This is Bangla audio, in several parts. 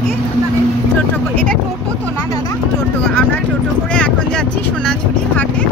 থেকে টোটো, এটা টোটো তো না দাদা, টোটো, আমরা টোটো করে এখন যাচ্ছি সোনাঝুরির হাটে।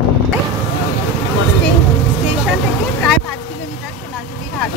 স্টেশন থেকে প্রায় 5 কিলোমিটার সোনাঝুরির হাট,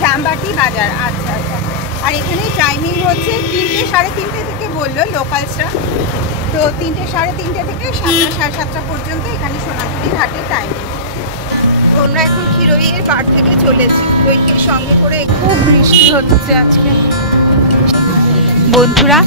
শ্যামবাটি বাজার। আচ্ছা আচ্ছা। আর এখানে টাইমিং হচ্ছে 3টে সাড়ে 3টে থেকে বললো লোকালসরা, তো 3টে সাড়ে 3টে থেকে 7টা সাড়ে 7টা পর্যন্ত এখানে সোনাঝুরির হাটের টাইমিং। আমরা এখন ক্ষীরইয়ের পাড় থেকে চলেছি দইকে সঙ্গে করে। খুব বৃষ্টি হচ্ছে আজকে। বন্ধুরা,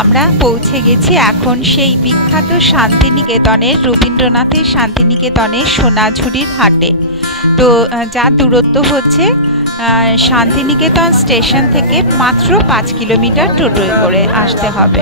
আমরা পৌঁছে গেছি এখন সেই বিখ্যাত শান্তিনিকেতনের, রবীন্দ্রনাথের শান্তিনিকেতনের সোনাঝুরির হাটে। তো যার দূরত্ব হচ্ছে শান্তিনিকেতন স্টেশন থেকে মাত্র 5 কিলোমিটার টোটোয় করে আসতে হবে।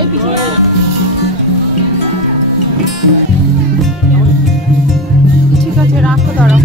ঠিক আছে, রাখো, দাঁড়াও।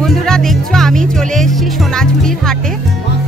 বন্ধুরা দেখছো আমি চলে এসেছি সোনাঝুরির হাটে।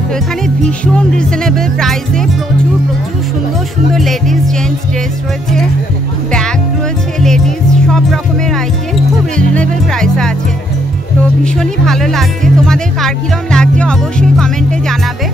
তো এখানে ভীষণ রিজনেবল প্রাইসে প্রচুর প্রচুর সুন্দর সুন্দর লেডিস জেন্টস ড্রেস রয়েছে, ব্যাগ রয়েছে, লেডিস সব রকমের আইটেম খুব রিজনেবল প্রাইসে আছে। তো ভীষণই ভালো লাগছে। তোমাদের কার কিরম লাগছে অবশ্যই কমেন্টে জানাবে।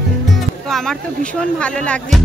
তো আমার তো ভীষণ ভালো লাগছে।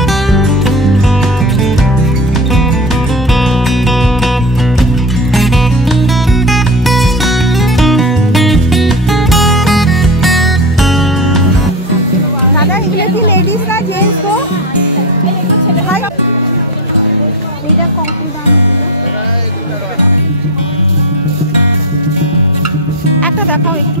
একটা দেখাও একটু।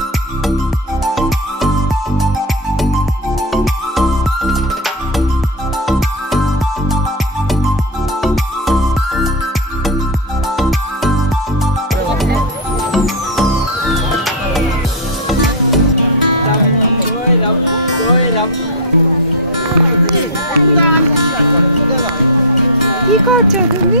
কি করছো তুমি?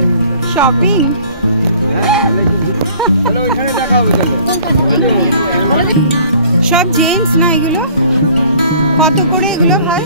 শপিং? সব জেন্টস না এগুলো? কত করে এগুলো ভাই?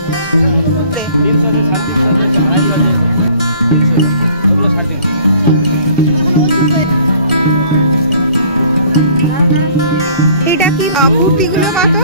এটা কি কুর্তিগুলো কত?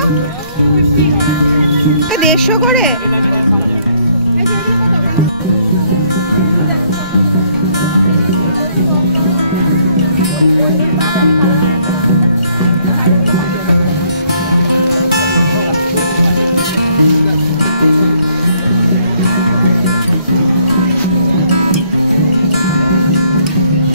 150 করে?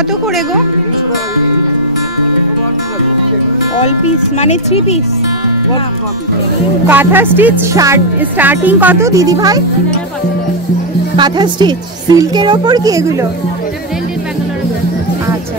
কত করে গো? অল পিস মানে 3 পিস। কাঁথা স্টিচ স্টার্টিং কত দিদি ভাই? কাঁথা স্টিচ সিল্কের ওপর কি এগুলো? আচ্ছা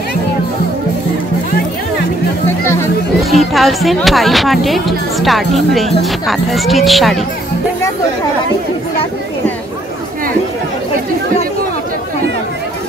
3500 স্টার্টিং রেঞ্জ কাঁথা স্টিচ শাড়ি।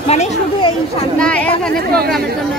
মানে শুধু এই না এখানে প্রোগ্রামের জন্য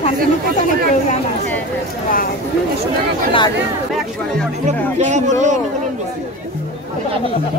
শান্তিনিকেতনে প্রোগ্রাম আছে।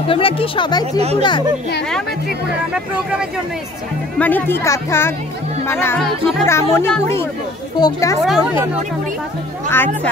তোমরা কি সবাই ত্রিপুরার? হ্যাঁ আমরা ত্রিপুরার, আমরা প্রোগ্রামের জন্য এসেছি। মানে কি কথা মানে ত্রিপুরা মণিপুরি ফোক ডান্স করবে? আচ্ছা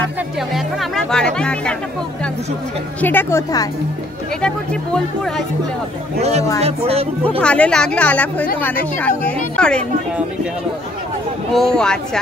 এখন আমরা ভারতনাট্যম। সেটা কোথায়? এটা করছি বোলপুর হাই স্কুলে হবে। খুব ভালো লাগলো আলাপ হয়ে তোমাদের সঙ্গে। করেন? ও আচ্ছা।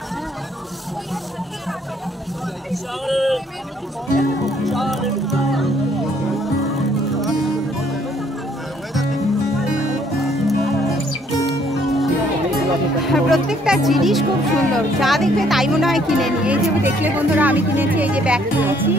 প্রত্যেকটা জিনিস খুব সুন্দর, যা দেখবে তাই মনে হয় কিনে নি। এই যে দেখলে বন্ধুরা আমি কিনেছি, এই যে ব্যাগ কিনেছি,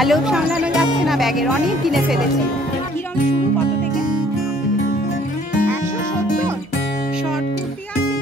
আলোক সামলানো যাচ্ছে না ব্যাগের, অনেক কিনে ফেলেছি। কিরম শুরু কত থেকে? 170 শর্ট কুর্তি আছে।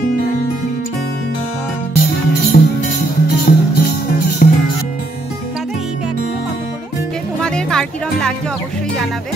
দাদা এই ব্যাগগুলো কত করে? তোমাদের কার কিরম লাগছে অবশ্যই জানাবে।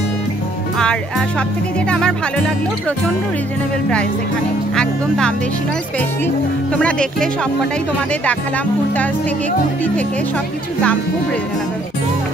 আর সব থেকে যেটা আমার ভালো লাগলো, প্রচন্ড রিজনেবল প্রাইস এখানে, একদম দাম বেশি নয়। স্পেশালি তোমরা দেখলে সবকটাই তোমাদের দেখালাম, কুর্তাস থেকে কুর্তি থেকে সব কিছুর দাম খুব রিজনেবল।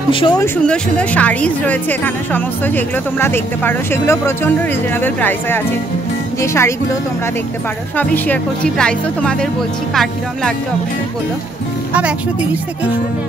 ভীষণ সুন্দর সুন্দর শাড়িজ রয়েছে এখানে সমস্ত, যেগুলো তোমরা দেখতে পারো সেগুলো প্রচন্ড রিজনেবল প্রাইসে আছে। যে শাড়িগুলো তোমরা দেখতে পারো সবই শেয়ার করছি, প্রাইসও তোমাদের বলছি। কার কিরম লাগছে অবশ্যই বলো। আর 130 থেকে শুরু।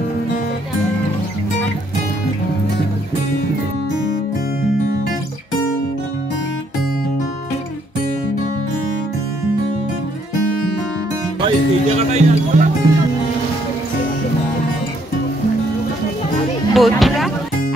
বন্ধুরা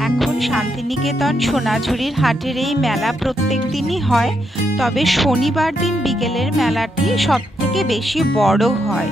এখন শান্তিনিকেতন সোনাঝুরির হাটের এই মেলা প্রত্যেক দিনই হয়, তবে শনিবার দিন বিকেলের মেলাটি সব থেকে বেশি বড় হয়।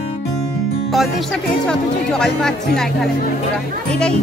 জলতেষ্টা পেয়েছে অথচ জল পাচ্ছি না এখানে বন্ধুরা। এটাই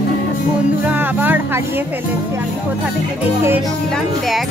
বন্ধুরা আবার হারিয়ে ফেলেছি। আমি কোথা থেকে দেখে এসেছিলাম ব্যাগ,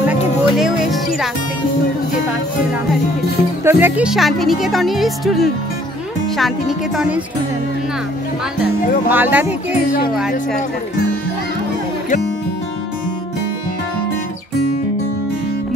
ওনাকে বলেও এসছি রাস্তে, কিন্তু খুঁজে পাচ্ছিলাম। তোমরা কি শান্তিনিকেতনের স্টুডেন্ট? শান্তিনিকেতনের স্টুডেন্ট না, মালদা। মালদা থেকে এসো? আচ্ছা আচ্ছা।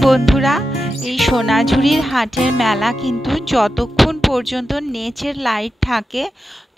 বন্ধুরা এই সোনাঝুরির হাটের মেলা কিন্তু যতক্ষণ পর্যন্ত নেচের লাইট থাকে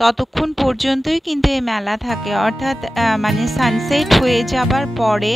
ততক্ষণ পর্যন্তই কিন্তু এই মেলা থাকে, অর্থাৎ মানে সানসেট হয়ে যাবার পরে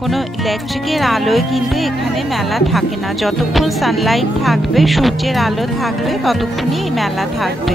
কোনো ইলেকট্রিকের আলোয় কিন্তু এখানে মেলা থাকে না। যতক্ষণ সানলাইট থাকবে, সূর্যের আলো থাকবে, ততক্ষণই এই মেলা থাকবে।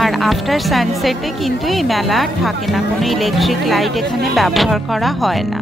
আর আফটার সানসেটে কিন্তু এই মেলা থাকে না, কোনো ইলেকট্রিক লাইট এখানে ব্যবহার করা হয় না।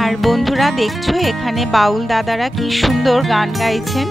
আর বন্ধুরা দেখছো এখানে বাউল দাদারা কি সুন্দর গান গাইছেন,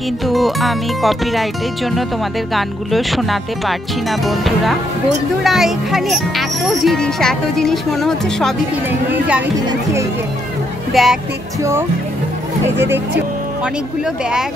কিন্তু আমি কপিরাইটের জন্য তোমাদের গানগুলো শোনাতে পারছি না বন্ধুরা। বন্ধুরা এখানে এত জিনিস মনে হচ্ছে সবই কিনে নিই। এই যে আমি কিনেছি এই যে ব্যাগ দেখছো, এই যে দেখছো অনেকগুলো ব্যাগ,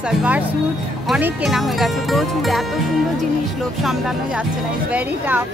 সালওয়ার স্যুট অনেক কেনা হয়ে গেছে প্রচুর। এত সুন্দর জিনিস লোভ সামলানো যাচ্ছে না, ইটস ভেরি টাফ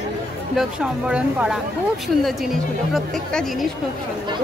লোভ সম্বরণ করা। খুব সুন্দর জিনিসগুলো, প্রত্যেকটা জিনিস খুব সুন্দর।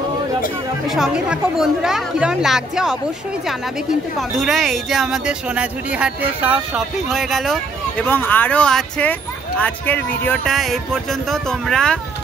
তো সঙ্গে থাকো বন্ধুরা, কিরম লাগছে অবশ্যই জানাবে কিন্তু। বন্ধুরা এই যে আমাদের সোনাঝুরি হাটে সব শপিং হয়ে গেল এবং আরও আছে। আজকের ভিডিওটা এই পর্যন্ত। তোমরা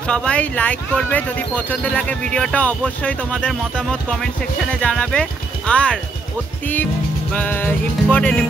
সবাই লাইক করবে, যদি পছন্দ লাগে ভিডিওটা অবশ্যই তোমাদের মতামত কমেন্ট সেকশনে জানাবে। আর অতি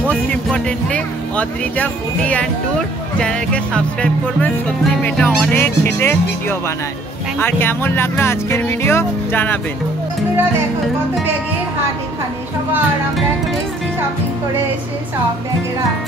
most importantly Adrija foodie and tour চ্যানেলকে সাবস্ক্রাইব করবেন। সত্যি মেয়েটা অনেক খেটে ভিডিও বানায়। আর কেমন লাগলো আজকের ভিডিও জানাবেন। বন্ধুরা দেখো কত ব্যাগের হাট এখানে, সবার আমরা এখন এসেছি শপিং করে এসে সব ব্যাগের হাট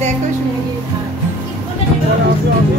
দেখো শুনে।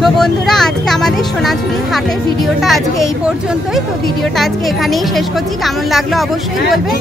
তো বন্ধুরা আজকে আমাদের সোনাঝুরির হাটের ভিডিওটা আজকে এই পর্যন্তই। তো ভিডিওটা আজকে এখানেই শেষ করছি। কেমন লাগলো অবশ্যই বলবেন,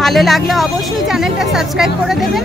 ভালো লাগলে অবশ্যই চ্যানেলটা সাবস্ক্রাইব করে দেবেন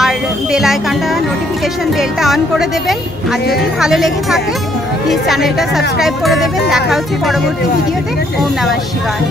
আর বেল আইকনটা নোটিফিকেশন বেলটা অন করে দেবেন। আর যদি ভালো লেগে থাকে প্লিজ চ্যানেলটা সাবস্ক্রাইব করে দেবেন। দেখা হচ্ছে পরবর্তী ভিডিওতে। ওম নমঃ শিবায়।